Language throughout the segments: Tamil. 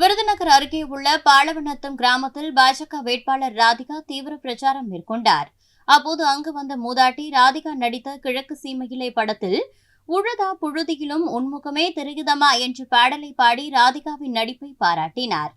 விருதுநகர் அருகே உள்ள பாலவநத்தம் கிராமத்தில் பாஜக வேட்பாளர் ராதிகா தீவிர பிரச்சாரம் மேற்கொண்டார். அப்போது அங்கு வந்த மூதாட்டி ராதிகா நடித்த கிழக்கு சீமையிலே படத்தில் உழுதா புழுதியிலும் உன்முகமே தெரியுதம்மா என்ற பாடலை பாடி ராதிகாவின் நடிப்பை பாராட்டினார்.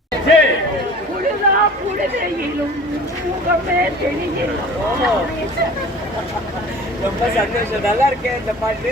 ரொம்ப சந்தோஷம், நல்லா இருக்கேன் இந்த பாட்டு.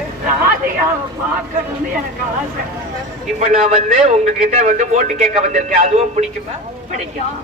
இப்ப நான் உங்ககிட்ட ஓட்டு கேட்க வந்திருக்கேன், அதுவும் பிடிக்குமா? பிடிக்கும்.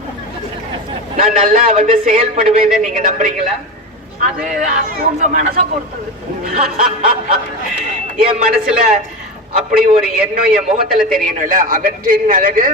நான் நல்லா செயல்படுவேன்னு நீங்க நம்புறீங்களா? அது உங்க மனசை பொறுத்தது. என் மனசுல அப்படி ஒரு எண்ணம் என் முகத்துல தெரியணும்ல. அகற்றின் அழகு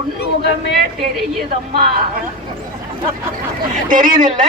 உன்முகமே தெரியுதம்மா. தெரியுது இல்ல?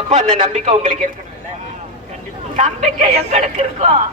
அப்ப அந்த நம்பிக்கை உங்களுக்கு இருக்கணும். நம்பிக்கை எங்களுக்கு இருக்கும்,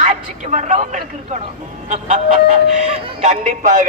ஆட்சிக்கு வர்றவங்களுக்கு இருக்கணும். கண்டிப்பாக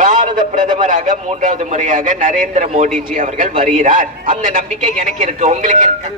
பாரத பிரதமராக 3வது முறையாக நரேந்திர மோடிஜி அவர்கள் வருகிறார். அந்த நம்பிக்கை எனக்கு இருக்கு, உங்களுக்கு இருக்கு?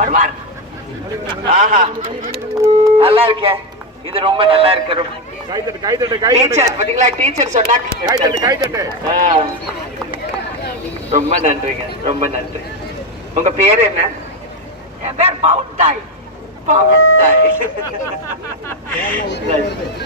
வருவார். ஆஹா, நல்லா இருக்கே, இது ரொம்ப நல்லா இருக்கு. டீச்சர் பாத்தீங்களா, டீச்சர் சொன்னாங்க. ரொம்ப நன்றிங்க, ரொம்ப நன்றி. உங்க பேர் என்ன? என் பேர் பவுன்தாய்.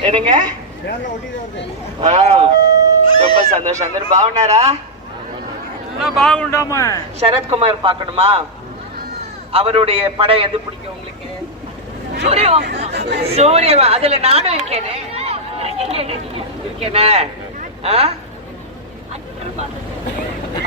என்னங்க? ரொம்ப சந்தோஷம். అందరు బాగున్నారా? బాగుంటామా. சரத்குமார் பார்க்கணுமா? அவருடைய படம் எது பிடிக்கும் உங்களுக்கு? சூரியவா. அதுல நானும் இருக்கேனே. இருக்கேனே.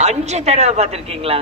5 தடவை பார்த்திருக்கீங்களா?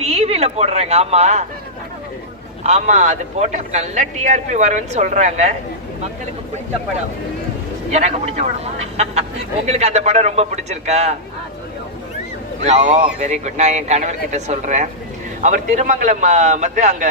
டிவில போடுறாங்க. ஆமா ஆமா, அது போட்ட நல்ல டிஆர்பி வரும்னு சொல்றாங்க. மக்களுக்கு பிடித்த படம். எனக்கு பிடிச்ச படம். உங்களுக்கு அந்த படம் ரொம்ப பிடிச்சிருக்கா? ஓ, வெரி குட். நான் என் கணவர்கிட்ட சொல்றேன். அவர் திருமங்கலம் அங்க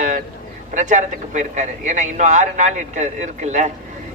பிரச்சாரத்துக்கு போயிருக்காரு. ஏன்னா இன்னும் 6 நாள் இருக்குல்ல.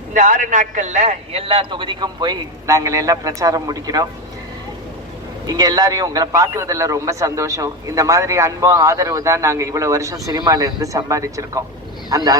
இந்த 6 நாட்கள்ல எல்லா தொகுதிக்கும் போய் நாங்கள் எல்லாம் பிரச்சாரம் முடிக்கிறோம். இங்க எல்லாரையும் உங்களை பாக்குறதுல ரொம்ப சந்தோஷம். இந்த மாதிரி அன்பும் ஆதரவு தான் நாங்க இவ்வளவு வருஷம் சினிமால இருந்து சம்பாதிச்சிருக்கோம். அந்த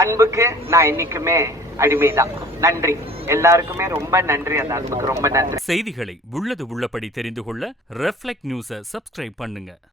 அன்புக்கு நான் என்னைக்குமே அடிமைதான். நன்றி எல்லாருக்குமே, ரொம்ப நன்றி. அந்த அன்புக்கு ரொம்ப நன்றி. செய்திகளை உள்ளது உள்ளபடி தெரிந்து கொள்ள ரெஃப்ளெக்ட் நியூஸை சப்ஸ்கிரைப் பண்ணுங்க.